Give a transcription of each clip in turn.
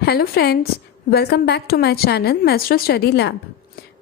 Hello friends, welcome back to my channel Master Study Lab.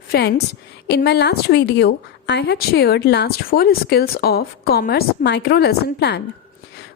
Friends, in my last video, I had shared last 4 skills of Commerce Micro Lesson Plan.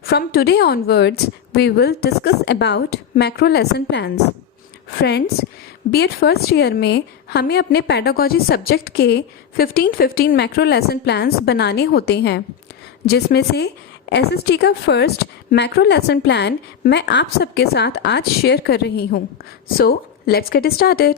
From today onwards, we will discuss about Macro Lesson Plans. Friends, BEd first year में हमें अपने pedagogy subject के 15 macro lesson plans बनाने होते हैं, जिसमें से SST का फर्स्ट मैक्रो लेसन प्लान मैं आप सबके साथ आज शेयर कर रही हूँ. So let's get started.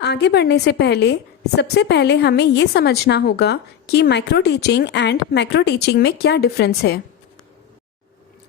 आगे बढ़ने से पहले सबसे पहले हमें ये समझना होगा कि micro teaching and macro teaching में क्या डिफरेंस है.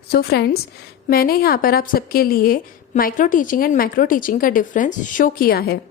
सो फ्रेंड्स, मैंने यहाँ पर आप सबके लिए micro teaching and macro teaching का डिफरेंस शो किया है.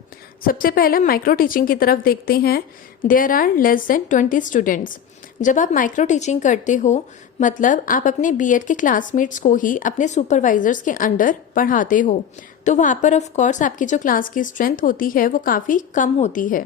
सबसे पहले माइक्रो टीचिंग की तरफ देखते हैं. There are less than 20 students. जब आप माइक्रो टीचिंग करते हो मतलब आप अपने बीएड के क्लासमेट्स को ही अपने सुपरवाइजर्स के अंडर पढ़ाते हो, तो वहाँ पर ऑफ कोर्स आपकी जो क्लास की स्ट्रेंथ होती है वो काफ़ी कम होती है.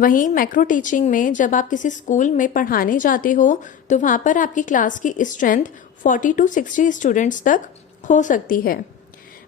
वहीं मैक्रो टीचिंग में जब आप किसी स्कूल में पढ़ाने जाते हो तो वहाँ पर आपकी क्लास की स्ट्रेंथ 40 to 60 स्टूडेंट्स तक हो सकती है.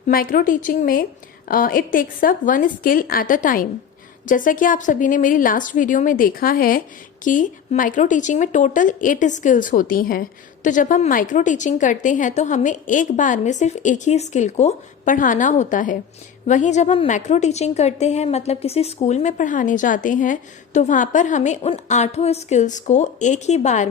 माइक्रो टीचिंग में it takes up 1 skill at a time. जैसा कि आप सभी ने मेरी लास्ट वीडियो में देखा है कि माइक्रो टीचिंग में टोटल 8 स्किल्स होती हैं. तो जब हम माइक्रो टीचिंग करते हैं तो हमें एक बार में सिर्फ एक ही स्किल को पढ़ाना होता है. वहीं जब हम मैक्रो टीचिंग करते हैं मतलब किसी स्कूल में पढ़ाने जाते हैं तो वहाँ पर हमें उन 8 स्किल्स को एक ही बार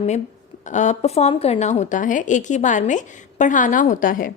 में परफॉर्म करना होता है, एक ही बार में पढ़ाना होता है.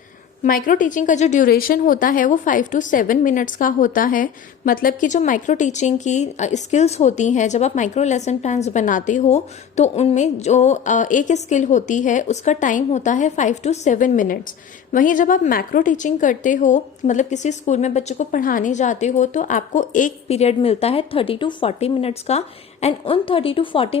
माइक्रो टीचिंग का जो ड्यूरेशन होता है वो 5 to 7 मिनट्स का होता है. मतलब कि जो माइक्रो टीचिंग की स्किल्स होती हैं, जब आप माइक्रो लेसन प्लान्स बनाते हो तो उनमें जो एक स्किल होती है उसका टाइम होता है 5 to 7 मिनट्स. वहीं जब आप मैक्रो टीचिंग करते हो मतलब किसी स्कूल में बच्चों को पढ़ाने जाते हो तो आपको एक पीरियड मिलता है 30 to 40 मिनट्स का. एंड उन 30 to 40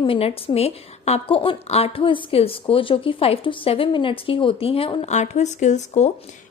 मिनट्स में आपको उन 8 स्किल्स को जो कि 5 to 7 मिनट्स की होती हैं, उन 8 स्किल्स को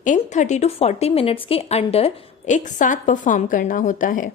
इन 30 to 40 मिनट्स के अंडर एक साथ परफॉर्म करना होता है.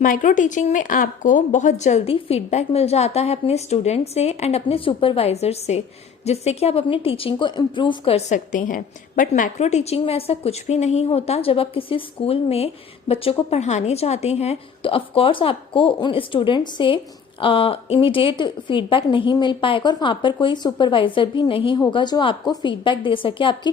माइक्रो टीचिंग में आपको बहुत जल्दी फीडबैक मिल जाता है अपने स्टूडेंट से एंड अपने सुपरवाइजर से, जिससे कि आप अपनी टीचिंग को इम्प्रूव कर सकते हैं. बट मैक्रो टीचिंग में ऐसा कुछ भी नहीं होता. जब आप किसी स्कूल में बच्चों को पढ़ाने जाते हैं तो ऑफकोर्स आपको उन स्टूडेंट से इमीडिएट फीडबैक नहीं मिल पाएगा और वहाँ पर कोई सुपरवाइजर भी नहीं होगा जो आपको फीडबैक दे सके आपकी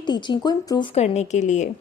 टीचिंग को इम्प्रूव करने के लिए.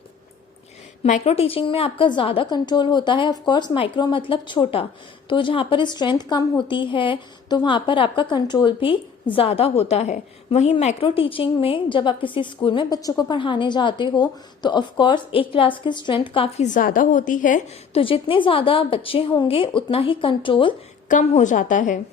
माइक्रो टीचिंग में आपका ज़्यादा कंट्रोल होता है. ऑफकोर्स माइक्रो मतलब छोटा, तो जहाँ पर स्ट्रेंथ कम होती है तो वहाँ पर आपका कंट्रोल भी ज़्यादा होता है. वहीं मैक्रो टीचिंग में जब आप किसी स्कूल में बच्चों को पढ़ाने जाते हो तो ऑफकोर्स एक क्लास की स्ट्रेंथ काफ़ी ज़्यादा होती है, तो जितने ज़्यादा बच्चे होंगे उतना ही कंट्रोल कम हो जाता है.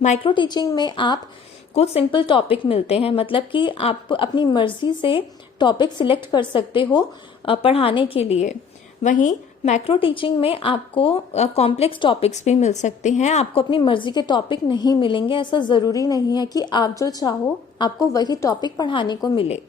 माइक्रो टीचिंग में आप कुछ सिंपल टॉपिक मिलते हैं, मतलब कि आप अपनी मर्जी से टॉपिक सिलेक्ट कर सकते हो पढ़ाने के लिए. वहीं मैक्रो टीचिंग में आपको कॉम्प्लेक्स टॉपिक्स भी मिल सकते हैं. आपको अपनी मर्जी के टॉपिक नहीं मिलेंगे. ऐसा ज़रूरी नहीं है कि आप जो चाहो आपको वही टॉपिक पढ़ाने को मिले.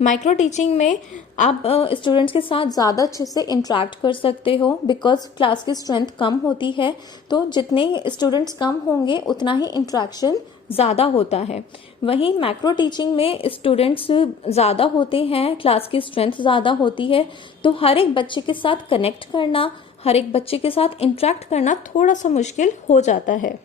माइक्रो टीचिंग में आप स्टूडेंट्स के साथ ज़्यादा अच्छे से इंटरेक्ट कर सकते हो बिकॉज क्लास की स्ट्रेंथ कम होती है, तो जितने स्टूडेंट्स कम होंगे उतना ही इंटरेक्शन ज़्यादा होता है. वहीं मैक्रो टीचिंग में स्टूडेंट्स ज़्यादा होते हैं, क्लास की स्ट्रेंथ ज़्यादा होती है, तो हर एक बच्चे के साथ कनेक्ट करना, हर एक बच्चे के साथ इंटरेक्ट करना थोड़ा सा मुश्किल हो जाता है.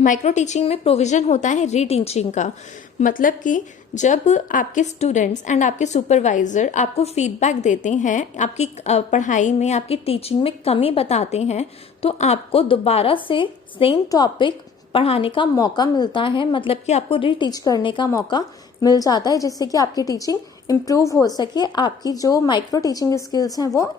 माइक्रो टीचिंग में प्रोविज़न होता है रीटीचिंग का. मतलब कि जब आपके स्टूडेंट्स एंड आपके सुपरवाइज़र आपको फीडबैक देते हैं, आपकी पढ़ाई में आपकी टीचिंग में कमी बताते हैं, तो आपको दोबारा से सेम टॉपिक पढ़ाने का मौका मिलता है. मतलब कि आपको रीटीच करने का मौका मिल जाता है जिससे कि आपकी टीचिंग इम्प्रूव हो सके, आपकी जो माइक्रो टीचिंग स्किल्स हैं वो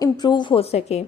इम्प्रूव हो सके.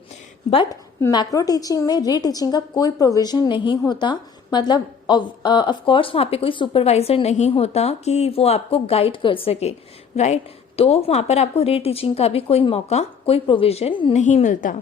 बट मैक्रो टीचिंग में रीटीचिंग का कोई प्रोविज़न नहीं होता. मतलब ऑफ कोर्स वहाँ पे कोई सुपरवाइजर नहीं होता कि वो आपको गाइड कर सके, राइट. तो वहाँ पर आपको रीटीचिंग का भी कोई मौका, कोई प्रोविज़न नहीं मिलता.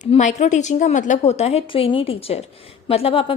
माइक्रो टीचिंग का मतलब होता है ट्रेनी टीचर. मतलब आप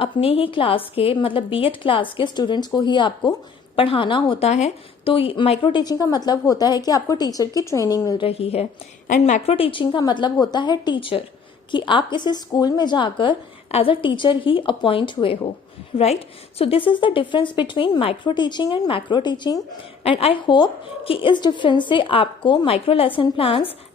अपने ही क्लास के मतलब बीएड क्लास के स्टूडेंट्स को ही आपको पढ़ाना होता है. तो माइक्रो टीचिंग का मतलब होता है कि आपको टीचर की ट्रेनिंग मिल रही है. एंड मैक्रो टीचिंग का मतलब होता है टीचर, कि आप किसी स्कूल में जाकर एज अ टीचर ही अपॉइंट हुए हो, right. So this is the difference between micro teaching and macro teaching. And I hope कि इस डिफरेंस से आपको micro lesson plans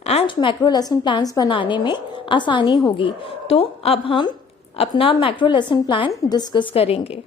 and macro lesson plans बनाने में आसानी होगी. तो अब हम अपना मैक्रो लेसन प्लान डिस्कस करेंगे.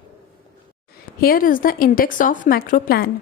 Here is the index of macro plan.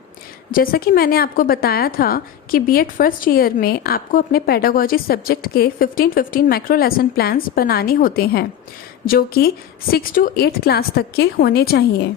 जैसा कि मैंने आपको बताया था कि B.Ed फर्स्ट ईयर में आपको अपने पेडागोजी सब्जेक्ट के 15 मैक्रो लेसन प्लान्स बनाने होते हैं, जो कि 6 to 8 क्लास तक के होने चाहिए.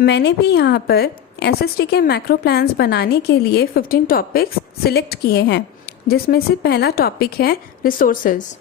मैंने भी यहाँ पर SST के मैक्रो प्लान्स बनाने के लिए 15 टॉपिक्स सिलेक्ट किए हैं, जिसमें से पहला टॉपिक है रिसोर्सेज.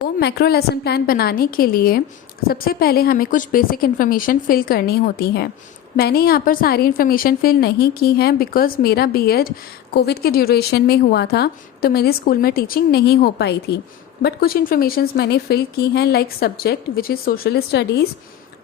तो मैक्रो लेसन प्लान बनाने के लिए सबसे पहले हमें कुछ बेसिक इन्फॉर्मेशन फिल करनी होती है. मैंने यहाँ पर सारी इन्फॉर्मेशन फिल नहीं की है बिकॉज मेरा B.Ed कोविड के ड्यूरेशन में हुआ था, तो मेरी स्कूल में टीचिंग नहीं हो पाई थी. बट कुछ इन्फॉर्मेशंस मैंने फिल की हैं, like subject which is social studies,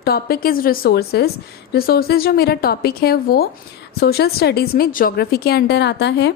topic is resources. Resources जो मेरा टॉपिक है वो सोशल स्टडीज़ में ज्योग्राफी के अंडर आता है.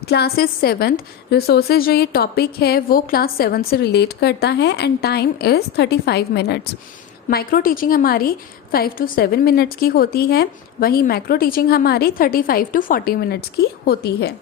Class is 7th. रिसोर्सेज जो ये टॉपिक है वो क्लास 7 से रिलेट करता है and time is 35 minutes. Micro teaching हमारी 5 to 7 मिनट्स की होती है, वहीं मैक्रो टीचिंग हमारी 35 to 40 मिनट्स की होती है.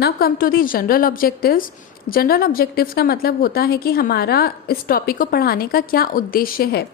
Now come to the general objectives. General objectives का मतलब होता है कि हमारा इस टॉपिक को पढ़ाने का क्या उद्देश्य है.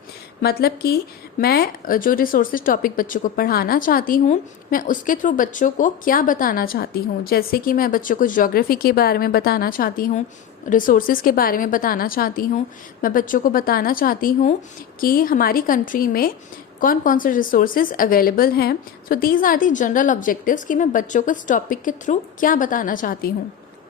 मतलब कि मैं जो रिसोर्सेज टॉपिक बच्चों को पढ़ाना चाहती हूँ, मैं उसके थ्रू बच्चों को क्या बताना चाहती हूँ. जैसे कि मैं बच्चों को ज्योग्राफी के बारे में बताना चाहती हूँ, रिसोर्सेज के बारे में बताना चाहती हूँ. मैं बच्चों को बताना चाहती हूँ कि हमारी कंट्री में कौन कौन से रिसोर्सेज अवेलेबल हैं. So these are the general objectives कि मैं बच्चों को इस टॉपिक के थ्रू क्या बताना चाहती हूँ.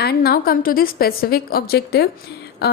And now come to the specific objective.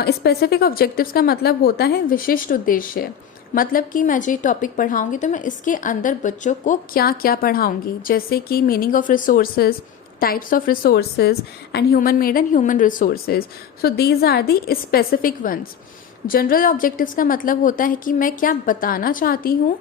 Specific objectives का मतलब होता है विशिष्ट उद्देश्य. मतलब कि मैं जो टॉपिक पढ़ाऊंगी तो मैं इसके अंदर बच्चों को क्या क्या पढ़ाऊंगी, जैसे कि meaning of resources, types of resources and human made and human resources. So these are the specific ones. General objectives का मतलब होता है कि मैं क्या बताना चाहती हूँ,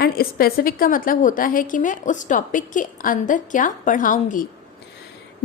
एंड स्पेसिफिक का मतलब होता है कि मैं उस टॉपिक के अंदर क्या पढ़ाऊंगी.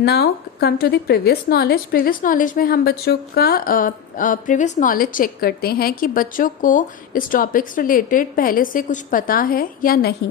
Now come to the previous knowledge. Previous knowledge में हम बच्चों का प्रीवियस नॉलेज चेक करते हैं कि बच्चों को इस टॉपिक से रिलेटेड पहले से कुछ पता है या नहीं.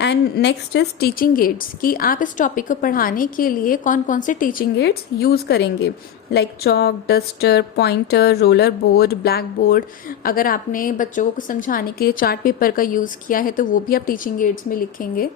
And next is teaching ads, कि आप इस टॉपिक को पढ़ाने के लिए कौन कौन से टीचिंग एड्स यूज़ करेंगे, like chalk, duster, pointer, roller board, black board. अगर आपने बच्चों को कुछ समझाने के लिए चार्ट पेपर का यूज़ किया है तो वो भी आप टीचिंग एड्स में लिखेंगे.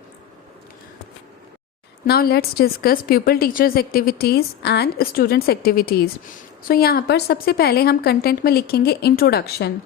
Now let's discuss pupil teachers activities and students activities. So यहाँ पर सबसे पहले हम कंटेंट में लिखेंगे इंट्रोडक्शन.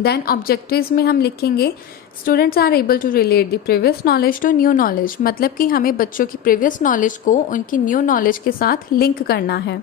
देन ऑब्जेक्टिव्स में हम लिखेंगे students are able to relate the previous knowledge to new knowledge. मतलब कि हमें बच्चों की प्रीवियस नॉलेज को उनकी न्यू नॉलेज के साथ लिंक करना है.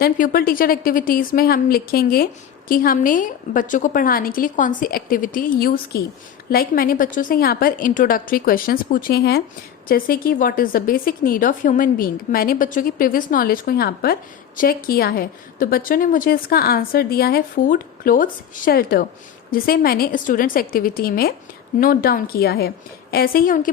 देन प्यूपल टीचर एक्टिविटीज़ में हम लिखेंगे कि हमने बच्चों को पढ़ाने के लिए कौन सी एक्टिविटी यूज़ की. लाइक मैंने बच्चों से यहाँ पर इंट्रोडक्टरी क्वेश्चंस पूछे हैं, जैसे कि what is the basic need of human being. मैंने बच्चों की प्रीवियस नॉलेज को यहाँ पर चेक किया है, तो बच्चों ने मुझे इसका आंसर दिया है फूड, क्लोथ्स, शेल्टर, जिसे मैंने स्टूडेंट्स एक्टिविटी में नोट डाउन किया है. ऐसे ही उनकी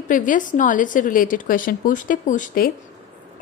प्रीवियस नॉलेज से रिलेटेड क्वेश्चन पूछते पूछते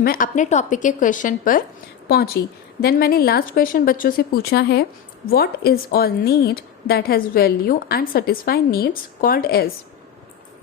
मैं अपने टॉपिक के क्वेश्चन पर पहुंची. देन मैंने लास्ट क्वेश्चन बच्चों से पूछा है what is all need that has value and satisfy needs called as.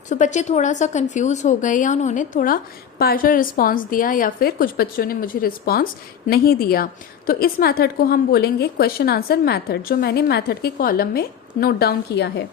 So बच्चे थोड़ा सा कंफ्यूज हो गए, या उन्होंने थोड़ा पार्शियल रिस्पॉन्स दिया, या फिर कुछ बच्चों ने मुझे रिस्पॉन्स नहीं दिया. तो इस मेथड को हम बोलेंगे क्वेश्चन आंसर मेथड, जो मैंने मेथड के कॉलम में नोट डाउन किया है.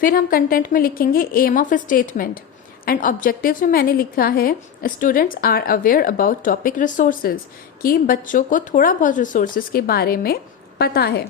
फिर हम कंटेंट में लिखेंगे aim of statement. And objectives में मैंने लिखा है students are aware about topic resources, कि बच्चों को थोड़ा बहुत रिसोर्सेज के बारे में पता है.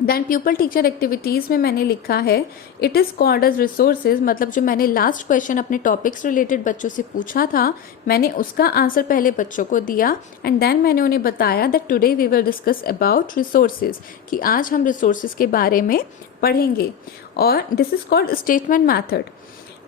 देन प्यूपल टीचर एक्टिविटीज़ में मैंने लिखा है it is called as resources. मतलब जो मैंने लास्ट क्वेश्चन अपने टॉपिक्स रिलेटेड बच्चों से पूछा था, मैंने उसका आंसर पहले बच्चों को दिया, एंड देन मैंने उन्हें बताया that today we will discuss about resources, कि आज हम रिसोर्सेज के बारे में पढ़ेंगे. और this is called statement method.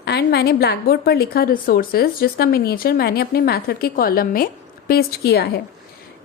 And मैंने ब्लैक बोर्ड पर लिखा रिसोर्सेज, जिसका मिनिएचर मैंने अपने मैथड के कॉलम में पेस्ट किया है.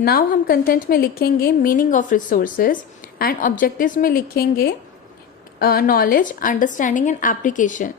नाउ हम कंटेंट में लिखेंगे meaning of resources, and objectives में लिखेंगे knowledge, understanding and application.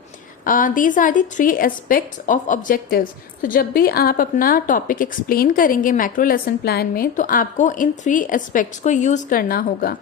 These are the 3 aspects of objectives. तो जब भी आप अपना टॉपिक एक्सप्लेन करेंगे मैक्रो लेसन प्लान में, तो आपको इन 3 एस्पेक्ट्स को यूज़ करना होगा।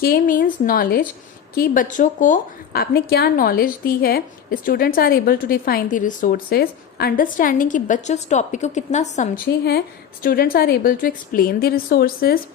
के मीन्स नॉलेज, कि बच्चों को आपने क्या नॉलेज दी है। Students are able to define the resources. Understanding, कि बच्चों उस टॉपिक को कितना समझे हैं। Students are able to explain the resources.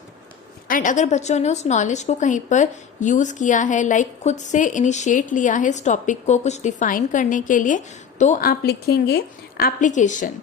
And अगर बच्चों ने उस नॉलेज को कहीं पर यूज़ किया है, लाइक खुद से इनिशिएट लिया है इस टॉपिक को कुछ डिफाइन करने के लिए, तो आप लिखेंगे एप्लीकेशन।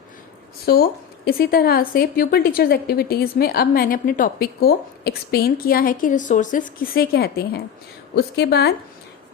सो इसी तरह से प्यूपल टीचर्स एक्टिविटीज़ में अब मैंने अपने टॉपिक को एक्सप्लेन किया है कि रिसोर्सेज किसे कहते हैं। उसके बाद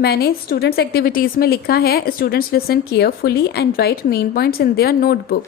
मैंने स्टूडेंट्स एक्टिविटीज़ में लिखा है students listen carefully and right main points in their notebook.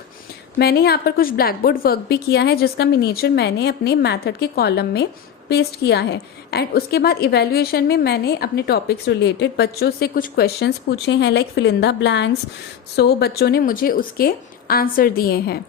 मैंने यहाँ पर कुछ ब्लैक बोर्ड वर्क भी किया है जिसका मिनिएचर मैंने अपने मेथड के कॉलम में पेस्ट किया है। एंड उसके बाद इवैल्यूएशन में मैंने अपने टॉपिक्स रिलेटेड बच्चों से कुछ क्वेश्चंस पूछे हैं, like fill in the blanks. So बच्चों ने मुझे उसके आंसर दिए हैं।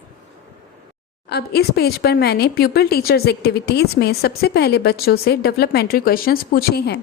अब इस पेज पर मैंने प्यूपल टीचर्स एक्टिविटीज़ में सबसे पहले बच्चों से डेवलपमेंट्री क्वेश्चंस पूछे हैं।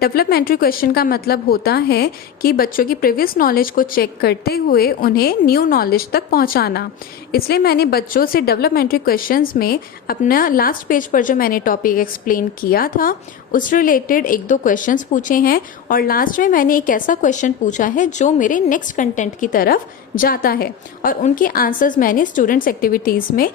डेवलपमेंट्री क्वेश्चन का मतलब होता है कि बच्चों की प्रीवियस नॉलेज को चेक करते हुए उन्हें न्यू नॉलेज तक पहुंचाना। इसलिए मैंने बच्चों से डेवलपमेंट्री क्वेश्चंस में अपना लास्ट पेज पर जो मैंने टॉपिक एक्सप्लेन किया था उस रिलेटेड 1-2 क्वेश्चंस पूछे हैं, और लास्ट में मैंने एक ऐसा क्वेश्चन पूछा है जो मेरे नेक्स्ट कंटेंट की तरफ जाता है, और उनके आंसर्स मैंने स्टूडेंट्स एक्टिविटीज़ में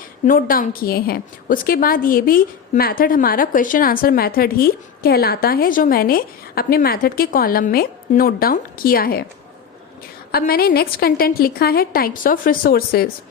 नोट डाउन किए हैं। उसके बाद ये भी मेथड हमारा क्वेश्चन आंसर मेथड ही कहलाता है, जो मैंने अपने मेथड के कॉलम में नोट डाउन किया है। अब मैंने नेक्स्ट कंटेंट लिखा है types of resources.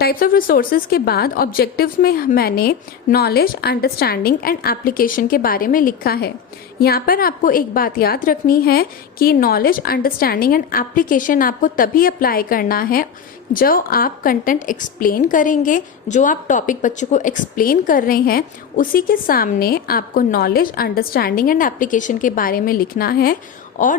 Types of resources के बाद ऑब्जेक्टिव्स में मैंने नॉलेज, अंडरस्टैंडिंग एंड एप्लीकेशन के बारे में लिखा है। यहाँ पर आपको एक बात याद रखनी है कि नॉलेज, अंडरस्टैंडिंग एंड एप्लीकेशन आपको तभी अप्लाई करना है जब आप कंटेंट एक्सप्लेन करेंगे। जो आप टॉपिक बच्चों को एक्सप्लेन कर रहे हैं उसी के सामने आपको नॉलेज, अंडरस्टैंडिंग एंड एप्लीकेशन के बारे में लिखना है। और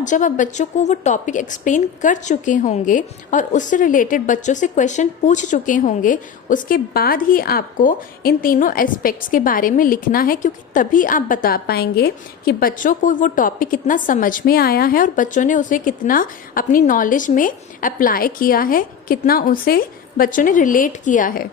जब आप बच्चों को वो टॉपिक एक्सप्लेन कर चुके होंगे और उससे रिलेटेड बच्चों से क्वेश्चन पूछ चुके होंगे, उसके बाद ही आपको इन तीनों एस्पेक्ट्स के बारे में लिखना है, क्योंकि तभी आप बता पाएंगे कि बच्चों को वो टॉपिक कितना समझ में आया है और बच्चों ने उसे कितना अपनी नॉलेज में अप्लाई किया है, कितना उसे बच्चों ने रिलेट किया है।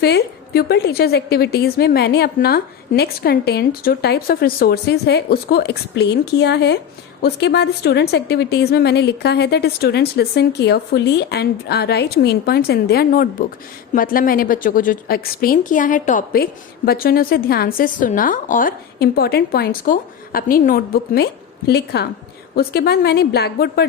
फिर प्यूपल टीचर्स एक्टिविटीज़ में मैंने अपना नेक्स्ट कंटेंट जो टाइप्स ऑफ रिसोर्सेज है उसको एक्सप्लेन किया है। उसके बाद स्टूडेंट्स एक्टिविटीज़ में मैंने लिखा है that students listen carefully and right main points in their notebook. मतलब मैंने बच्चों को जो एक्सप्लेन किया है टॉपिक, बच्चों ने उसे ध्यान से सुना और इम्पॉर्टेंट पॉइंट्स को अपनी नोटबुक में लिखा। उसके बाद मैंने ब्लैक बोर्ड पर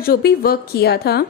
जो भी वर्क किया था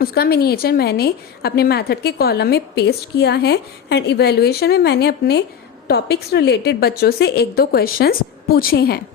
उसका मिनिएचर मैंने अपने मेथड के कॉलम में पेस्ट किया है। एंड इवैल्यूएशन में मैंने अपने टॉपिक्स रिलेटेड बच्चों से 1-2 क्वेश्चंस पूछे हैं।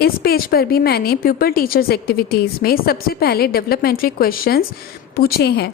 इस पेज पर भी मैंने प्यूपल टीचर्स एक्टिविटीज़ में सबसे पहले डेवलपमेंट्री क्वेश्चंस पूछे हैं।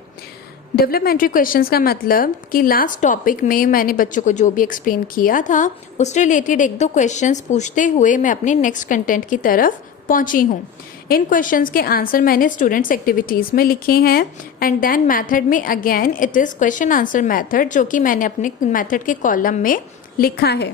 डेवलपमेंट्री क्वेश्चंस का मतलब कि लास्ट टॉपिक में मैंने बच्चों को जो भी एक्सप्लेन किया था उस रिलेटेड 1-2 क्वेश्चंस पूछते हुए मैं अपने नेक्स्ट कंटेंट की तरफ पहुंची हूँ। इन क्वेश्चंस के आंसर मैंने स्टूडेंट्स एक्टिविटीज़ में लिखे हैं। एंड देन मेथड में again it is question answer method, जो कि मैंने अपने मेथड के कॉलम में लिखा है।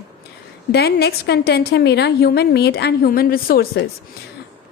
देन नेक्स्ट कंटेंट है मेरा human made and human resources.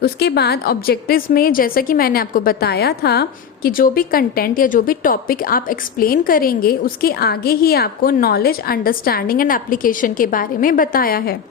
उसके बाद ऑब्जेक्टिव्स में जैसा कि मैंने आपको बताया था कि जो भी कंटेंट या जो भी टॉपिक आप एक्सप्लेन करेंगे उसके आगे ही आपको नॉलेज, अंडरस्टैंडिंग एंड एप्लीकेशन के बारे में बताया है।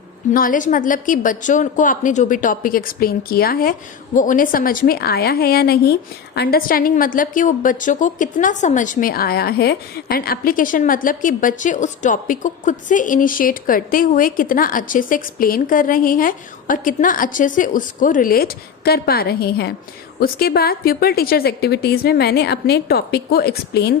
नॉलेज मतलब कि बच्चों को आपने जो भी टॉपिक एक्सप्लेन किया है वो उन्हें समझ में आया है या नहीं। अंडरस्टैंडिंग मतलब कि वो बच्चों को कितना समझ में आया है। एंड एप्लीकेशन मतलब कि बच्चे उस टॉपिक को खुद से इनिशिएट करते हुए कितना अच्छे से एक्सप्लेन कर रहे हैं और कितना अच्छे से उसको रिलेट कर पा रहे हैं। उसके बाद प्यूपल टीचर्स एक्टिविटीज़ में मैंने अपने टॉपिक को एक्सप्लेन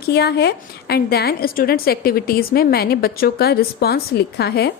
किया है। एंड देन स्टूडेंट्स एक्टिविटीज़ में मैंने बच्चों का रिस्पॉन्स लिखा है।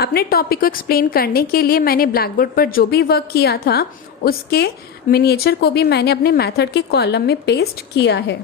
अपने टॉपिक को एक्सप्लेन करने के लिए मैंने ब्लैक बोर्ड पर जो भी वर्क किया था उसके मिनिएचर को भी मैंने अपने मेथड के कॉलम में पेस्ट किया है।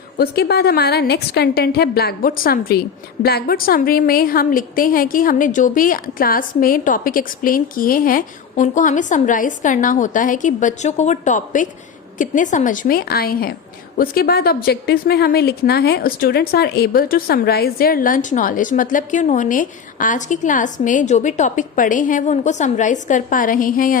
उसके बाद हमारा नेक्स्ट कंटेंट है black board summary. Black board summary में हम लिखते हैं कि हमने जो भी क्लास में टॉपिक एक्सप्लेन किए हैं उनको हमें समराइज करना होता है कि बच्चों को वो टॉपिक कितने समझ में आए हैं। उसके बाद ऑब्जेक्टिव्स में हमें लिखना है students are able to summarise their learned knowledge. मतलब कि उन्होंने आज की क्लास में जो भी टॉपिक पढ़े हैं वो उनको समराइज कर पा रहे हैं या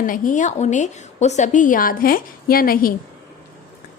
नहीं, या उन्हें वो सभी याद हैं या नहीं।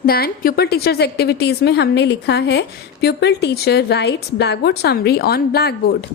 दैन प्यूपल टीचर्स एक्टिविटीज़ में हमने लिखा है pupil teacher writes black board summary on black board.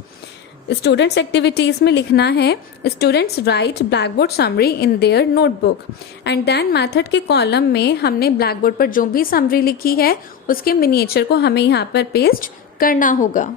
Students activities में लिखना है students write black board summary in their notebook. And then method के कॉलम में हमने ब्लैक बोर्ड पर जो भी समरी लिखी है उसके मिनिएचर को हमें यहाँ पर पेस्ट करना होगा।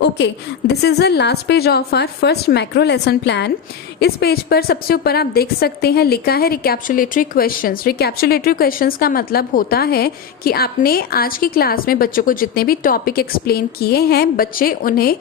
Okay, this is the last page of our first macro lesson plan. इस पेज पर सबसे ऊपर आप देख सकते हैं लिखा है रिकैप्चुलेटरी क्वेश्चंस। रिकैप्चुलेटरी क्वेश्चंस का मतलब होता है कि आपने आज की क्लास में बच्चों को जितने भी टॉपिक एक्सप्लेन किए हैं बच्चे उन्हें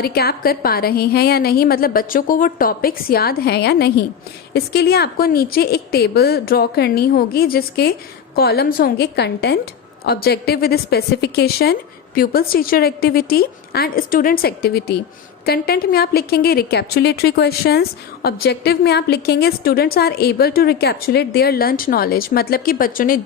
रिकैप कर पा रहे हैं या नहीं, मतलब बच्चों को वो टॉपिक्स याद हैं या नहीं। इसके लिए आपको नीचे एक टेबल ड्रॉ करनी होगी जिसके कॉलम्स होंगे content, objective with specification, pupils teacher activity and students activity. Content में आप लिखेंगे रिकैप्चुलेटरी क्वेश्चंस, ऑब्जेक्टिव में आप लिखेंगे students are able to recapitulate their learned knowledge, मतलब कि बच्चों ने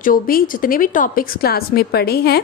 जितने भी टॉपिक्स क्लास में पढ़े हैं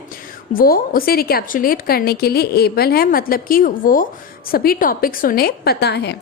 वो उसे रिकैप्चुलेट करने के लिए एबल है, मतलब कि वो सभी टॉपिक्स उन्हें पता है।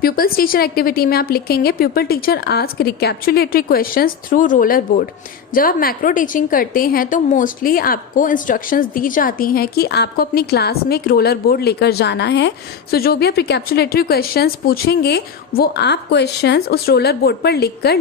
प्यूपल्स टीचर एक्टिविटी में आप लिखेंगे pupil teacher ask recapitulatory questions through roller board. जब आप मैक्रो टीचिंग करते हैं तो मोस्टली आपको इंस्ट्रक्शंस दी जाती हैं कि आपको अपनी क्लास में एक रोलर बोर्ड लेकर जाना है। सो जो भी आप रिकैप्चुलेटरी क्वेश्चंस पूछेंगे वो आप क्वेश्चंस उस रोलर बोर्ड पर लिखकर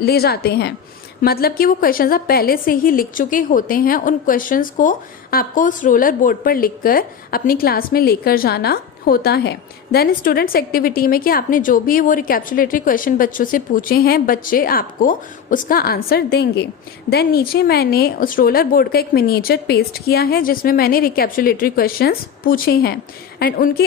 ले जाते हैं, मतलब कि वो क्वेश्चंस आप पहले से ही लिख चुके होते हैं, उन क्वेश्चंस को आपको उस रोलर बोर्ड पर लिखकर अपनी क्लास में लेकर जाना होता है। देन स्टूडेंट्स एक्टिविटी में कि आपने जो भी वो रिकैप्चुलेटरी क्वेश्चन बच्चों से पूछे हैं बच्चे आपको उसका आंसर देंगे। देन नीचे मैंने उस रोलर बोर्ड का एक मिनिएचर पेस्ट किया है जिसमें मैंने रिकैप्चुलेटरी क्वेश्चंस पूछे हैं एंड उनके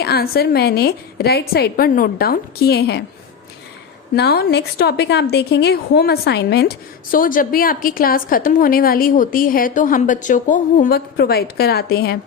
आंसर मैंने राइट साइड पर नोट डाउन किए हैं। नाउ नेक्स्ट टॉपिक आप देखेंगे होम असाइनमेंट। सो जब भी आपकी क्लास खत्म होने वाली होती है तो हम बच्चों को होमवर्क प्रोवाइड कराते हैं।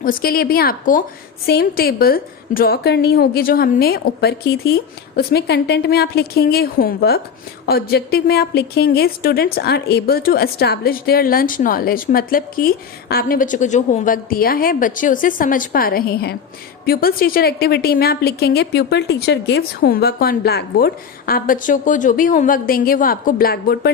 उसके लिए भी आपको सेम टेबल ड्रॉ करनी होगी जो हमने ऊपर की थी। उसमें कंटेंट में आप लिखेंगे होमवर्क, ऑब्जेक्टिव में आप लिखेंगे students are able to establish their learned knowledge, मतलब कि आपने बच्चों को जो होमवर्क दिया है बच्चे उसे समझ पा रहे हैं। प्यूपल्स टीचर एक्टिविटी में आप लिखेंगे pupil teacher gives homework on black board. आप बच्चों को जो भी होमवर्क देंगे वो आपको ब्लैक बोर्ड पर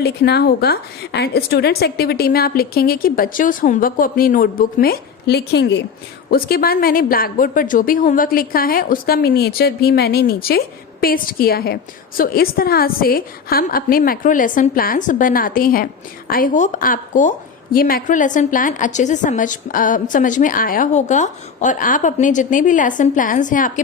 लिखना होगा। एंड स्टूडेंट्स एक्टिविटी में आप लिखेंगे कि बच्चे उस होमवर्क को अपनी नोटबुक में लिखेंगे। उसके बाद मैंने ब्लैक बोर्ड पर जो भी होमवर्क लिखा है उसका मिनिएचर भी मैंने नीचे पेस्ट किया है। सो इस तरह से हम अपने मैक्रो लेसन प्लान्स बनाते हैं। आई होप आपको ये मैक्रो लेसन प्लान अच्छे से समझ में आया होगा और आप अपने जितने भी लेसन प्लान्स हैं आपके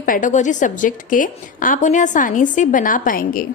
पेडागोजी सब्जेक्ट के, आप उन्हें आसानी से बना पाएंगे।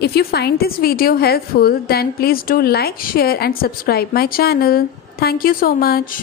If you find this video helpful, then please do like, share and subscribe my channel. Thank you so much.